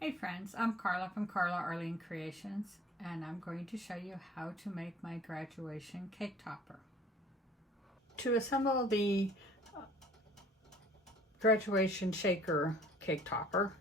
Hey friends, I'm Carla from Carla Arlene Creations, and I'm going to show you how to make my graduation cake topper. To assemble the graduation shaker cake topper,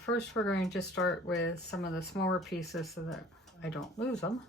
first we're going to start with some of the smaller pieces so that I don't lose them.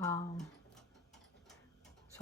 So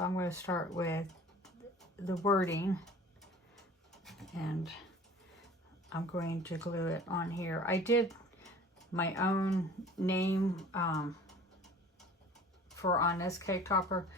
I'm going to start with the wording, and I'm going to glue it on here. I did my own name for on this cake topper.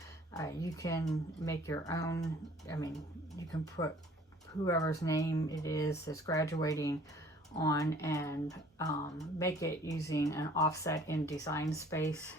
You can make your own. I mean, you can put whoever's name it is that's graduating on and make it using an offset in design space,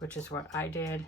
which is what I did.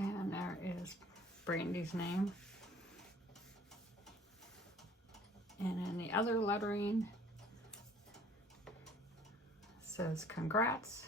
And there is Brandy's name. And then the other lettering says congrats.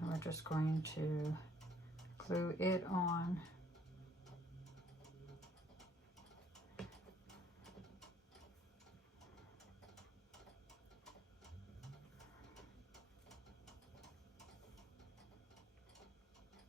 And we're just going to glue it on.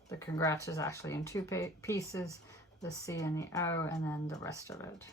The congrats is actually in two pieces, the C and the O, and then the rest of it.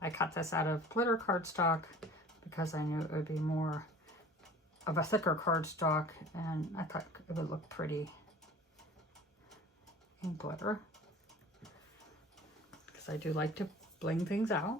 I cut this out of glitter cardstock because I knew it would be more of a thicker cardstock, and I thought it would look pretty in glitter, because I do like to bling things out.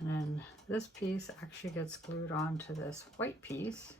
And then this piece actually gets glued onto this white piece.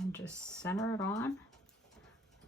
And just center it on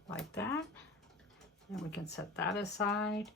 like that. And we can set that aside.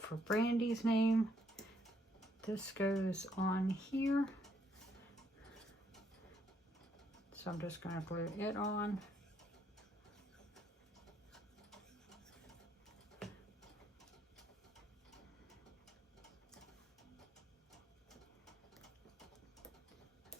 For Brandy's name, this goes on here. So I'm just going to glue it on.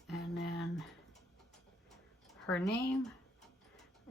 And then her name,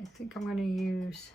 I think I'm going to use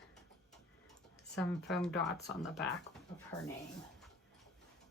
some foam dots on the back of her name,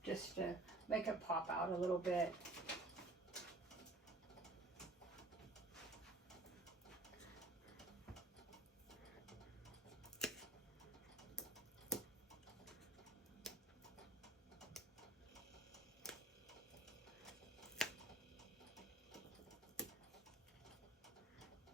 just to make it pop out a little bit.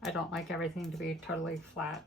I don't like everything to be totally flat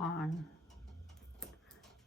on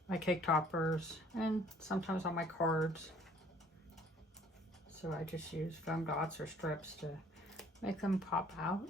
my cake toppers and sometimes on my cards. So I just use foam dots or strips to make them pop out.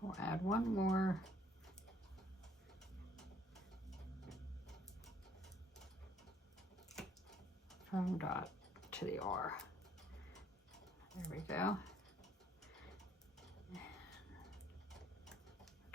We'll add one more. Foam dot to the R. There we go.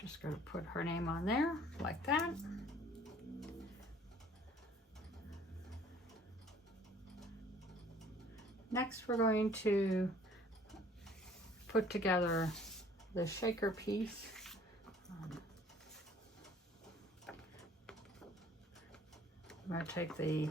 Just going to put her name on there like that. Next, we're going to put together the shaker piece. I'm going to take the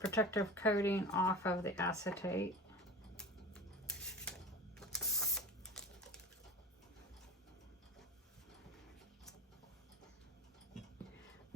protective coating off of the acetate.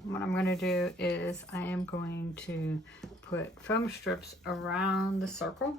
What I'm going to do is I am going to put foam strips around the circle.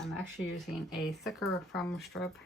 I'm actually using a thicker foam strip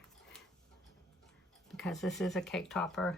because this is a cake topper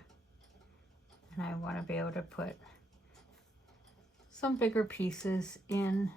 and I want to be able to put some bigger pieces in.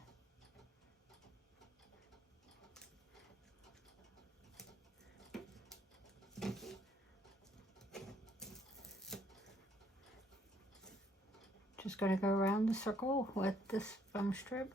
Just going to go around the circle with this foam strip,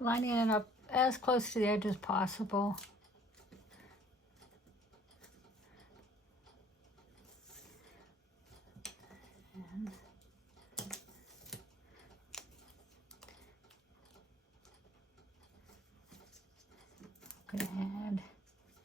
lining it up as close to the edge as possible. And I'm going to add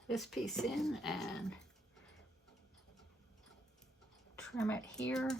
this piece in and trim it here.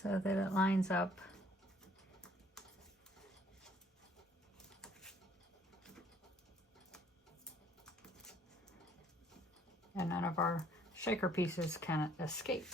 So that it lines up and none of our shaker pieces can escape.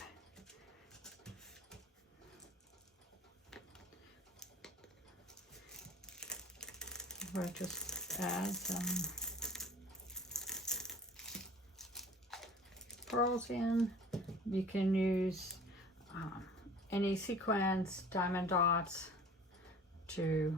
We'll just add some pearls in. You can use any sequins, diamond dots to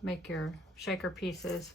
make your shaker pieces.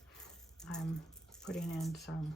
I'm putting in some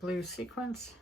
blue sequins.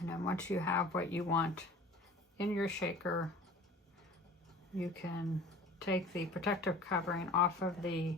And then once you have what you want in your shaker, you can take the protective covering off of the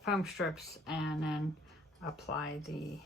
foam strips and then apply the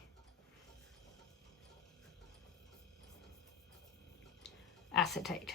acetate.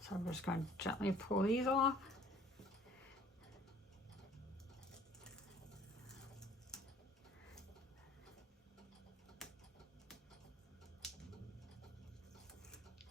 So I'm just going to gently pull these off.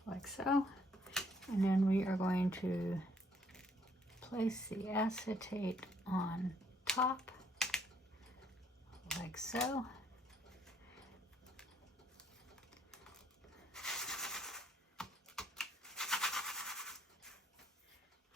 Like so. And then we are going to place the acetate on top, like so.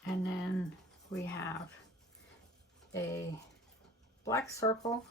And then we have a black circle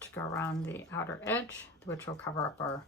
to go around the outer edge, which will cover up our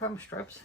foam strips.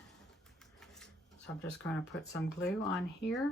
So I'm just going to put some glue on here.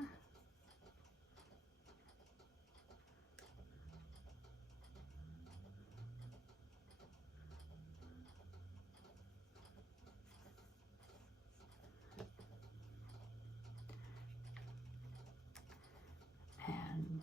And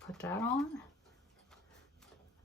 put that on.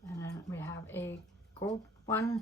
And then we have a gold one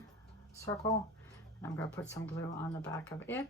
circle. And I'm going to put some glue on the back of it.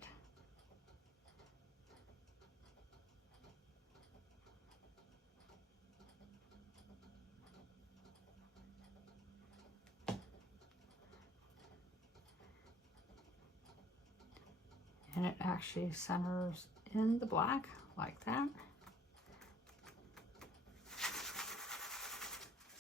And it actually centers in the black like that.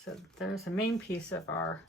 So there's the main piece of our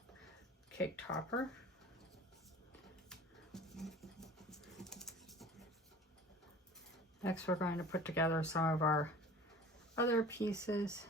cake topper. Next, we're going to put together some of our other pieces.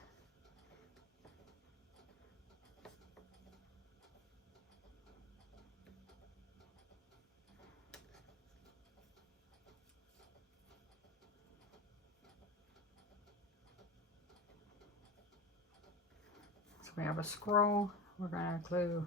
we have a scroll. We're going to glue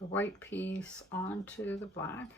the white piece onto the black.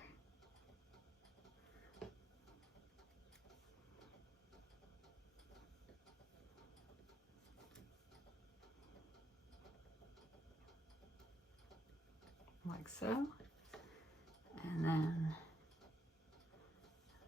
Like so. And then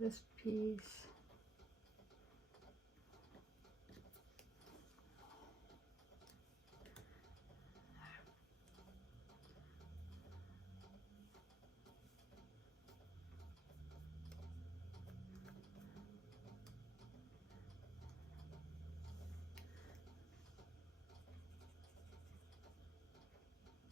this piece.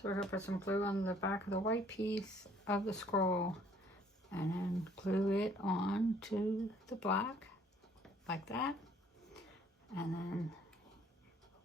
So we're going to put some glue on the back of the white piece of the scroll and then glue it on to the black like that. And then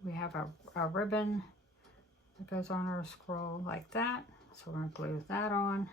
we have a ribbon that goes on our scroll like that. So we're going to glue that on.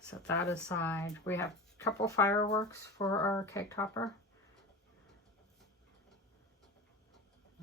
Set that aside. We have a couple fireworks for our cake topper.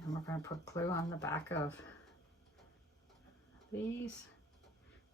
And we're going to put glue on the back of these.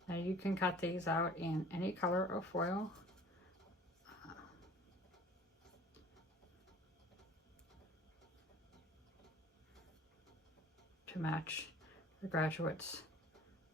Now you can cut these out in any color of foil. To match the graduates'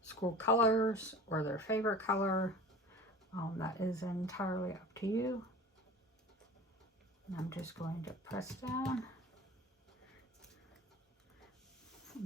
school colors or their favorite color. That is entirely up to you. And I'm just going to press down.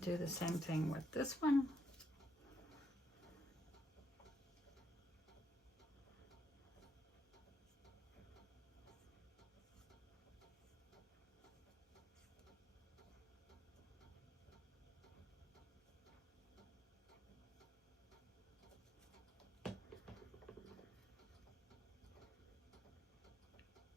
Do the same thing with this one.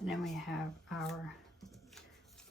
And then we have our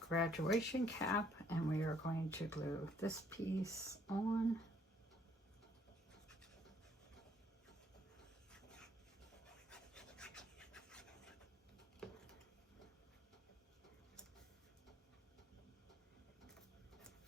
graduation cap, and we are going to glue this piece on.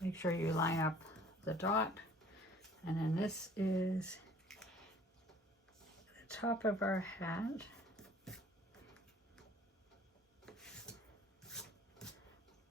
Make sure you line up the dot. And then this is the top of our hat.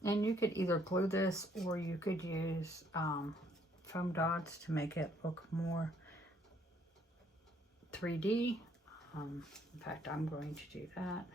And you could either glue this or you could use foam dots to make it look more 3D. In fact, I'm going to do that.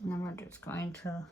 And then we're just going to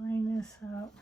line this up.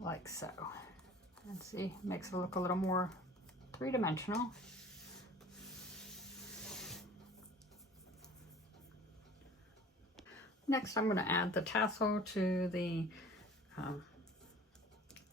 Like so. And see, makes it look a little more three-dimensional. Next, I'm going to add the tassel to the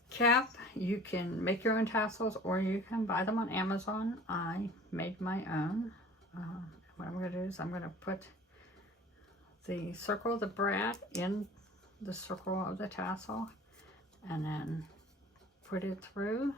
cap. You can make your own tassels or you can buy them on Amazon. I made my own. What I'm going to do is I'm going to put the circle of the brad in the circle of the tassel and then put it through.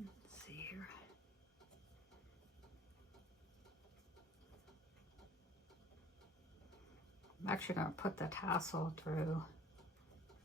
Let's see here. I'm actually going to put the tassel through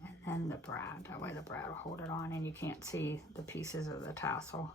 and and the brad. That way the brad will hold it on and you can't see the pieces of the tassel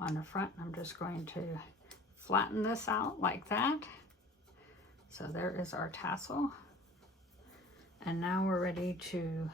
on the front. I'm just going to flatten this out like that. So there is our tassel. And now we're ready to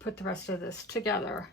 put the rest of this together.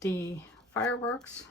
The fireworks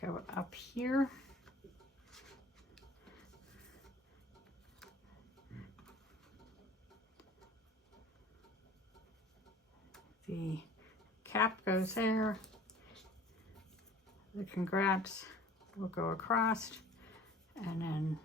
go up here. The cap goes there. The congrats will go across, and then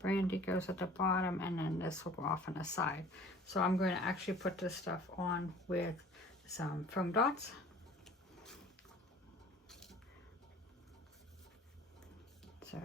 Brandy goes at the bottom, and then this will go off on the side. So I'm going to actually put this stuff on with some foam dots. So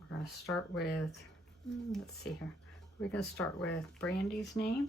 we're going to start with, let's see here. We're going to start with Brandy's name.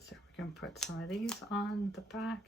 So we can put some of these on the back.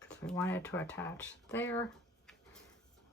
Because we wanted to attach there.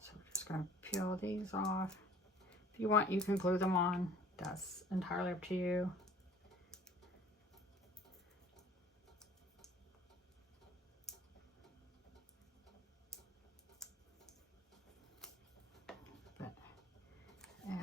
So we're just going to peel these off. If you want, you can glue them on. That's entirely up to you.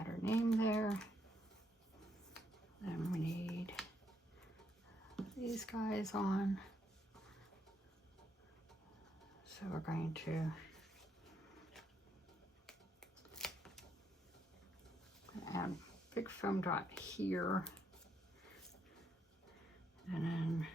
Add her name there. Then we need these guys on. So we're going to add a big foam dot here. And then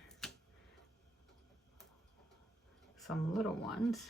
some little ones.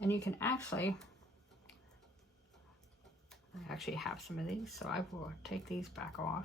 And you can actually, I actually have some of these, so I will take these back off.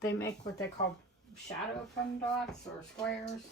They make what they call shadow foam dots or squares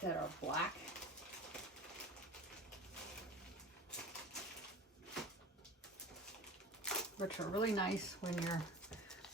that are black. Which are really nice when you're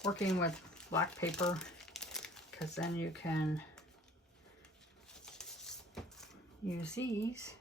working with black paper, because then you can use these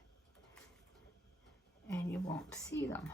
and you won't see them.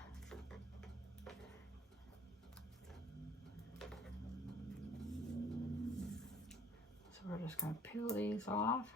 So we're just going to peel these off.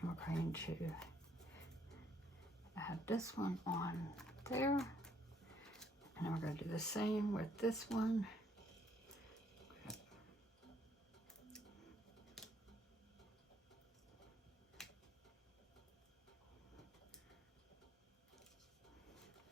And we're going to add this one on there, and then we're going to do the same with this one.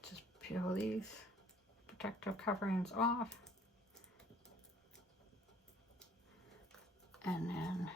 Just peel these protective coverings off, and then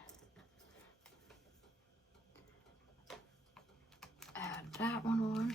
add that one on.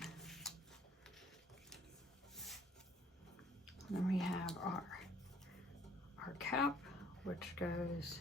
And then we have our cap, which goes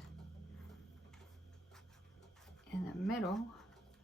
in the middle.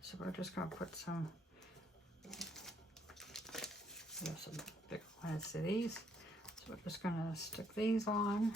So we're just going to put some, we have some big ones to these. So we're just going to stick these on.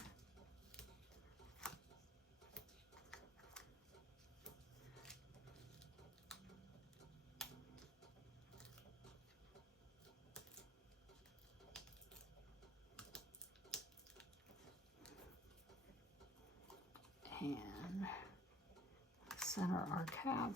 And center our cap.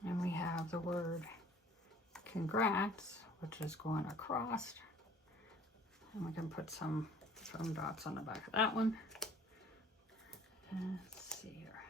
And then we have the word congrats, which is going across. And we can put some foam dots on the back of that one. And let's see here.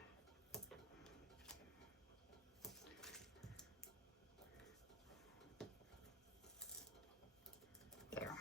There.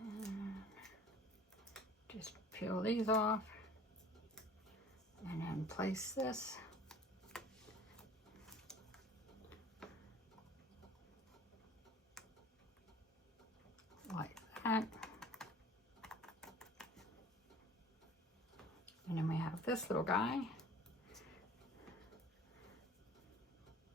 And just peel these off and then place this like that. have this little guy.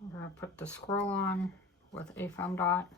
We're going to put the squirrel on with a foam dot.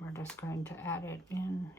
We're just going to add it in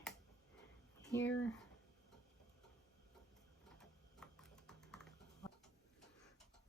here.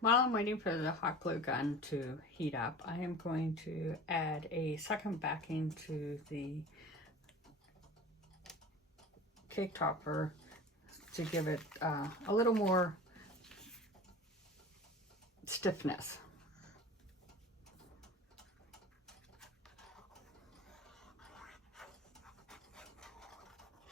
While I'm waiting for the hot glue gun to heat up, I am going to add a second backing to the cake topper to give it a little more stiffness.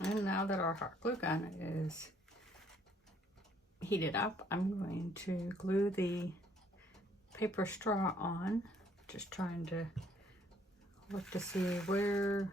And now that our hot glue gun is heated up, I'm going to glue the paper straw on. Just trying to look to see where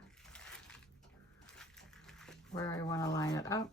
I want to line it up.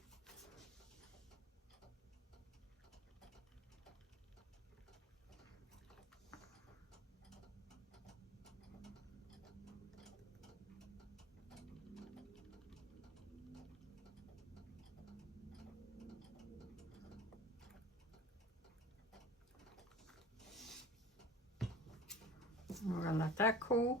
We're going to let that cool.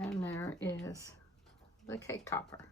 And there is the cake topper.